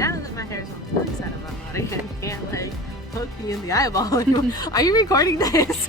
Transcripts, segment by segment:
now that my hair's on the side of my body and can't like poke me in the eyeball anymore. Are you recording this?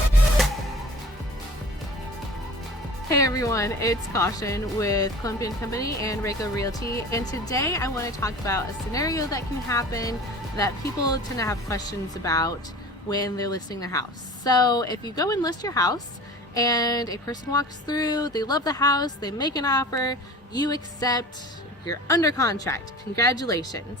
Hey everyone, it's Kaushaun with Klumpe and Company and Reiko Realty, and today I want to talk about a scenario that can happen that people tend to have questions about when they're listing their house. So if you go and list your house and a person walks through, they love the house, they make an offer, you accept, you're under contract, congratulations.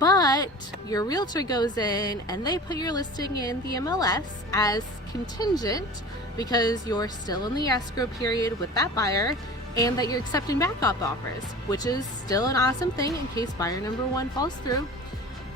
But your realtor goes in and they put your listing in the MLS as contingent because you're still in the escrow period with that buyer and that you're accepting backup offers, which is still an awesome thing in case buyer number one falls through.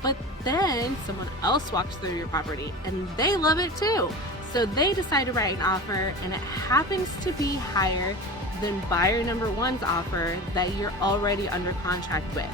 But then someone else walks through your property and they love it too. So they decide to write an offer and it happens to be higher than buyer number one's offer that you're already under contract with.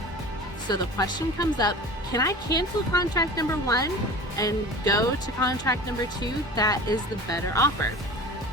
So the question comes up, can I cancel contract number one and go to contract number two that is the better offer?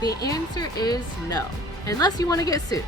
The answer is no, unless you want to get sued.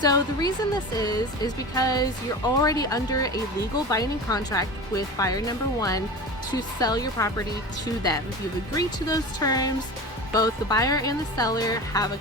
So the reason this is because you're already under a legal binding contract with buyer number one to sell your property to them. You've agreed to those terms. Both the buyer and the seller have a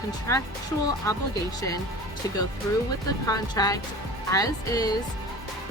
contractual obligation to go through with the contract as is,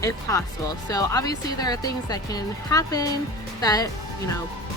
if possible. So obviously there are things that can happen that,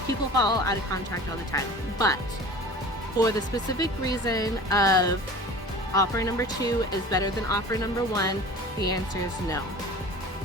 people fall out of contract all the time. But for the specific reason of offer number two is better than offer number one, the answer is no.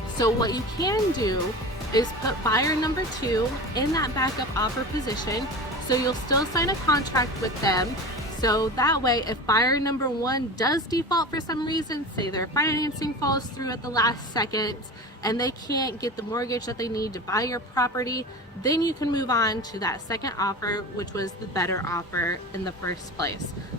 So what you can do is put buyer number two in that backup offer position. So you'll still sign a contract with them. So that way, if buyer number one does default for some reason, say their financing falls through at the last second and they can't get the mortgage that they need to buy your property, then you can move on to that second offer, which was the better offer in the first place.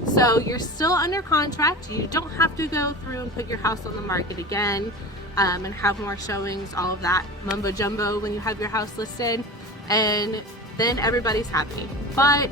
So you're still under contract. You don't have to go through and put your house on the market again and have more showings, all of that mumbo jumbo when you have your house listed, and then everybody's happy. But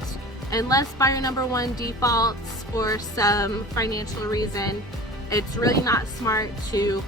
unless buyer number one defaults for some financial reason, it's really not smart to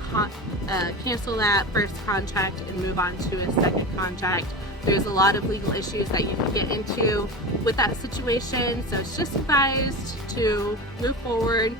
cancel that first contract and move on to a second contract. There's a lot of legal issues that you can get into with that situation, so it's just advised to move forward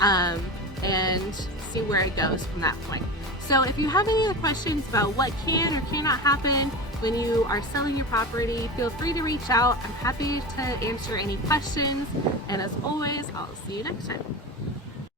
and see where it goes from that point. So if you have any other questions about what can or cannot happen when you are selling your property, feel free to reach out. I'm happy to answer any questions, and as always, I'll see you next time.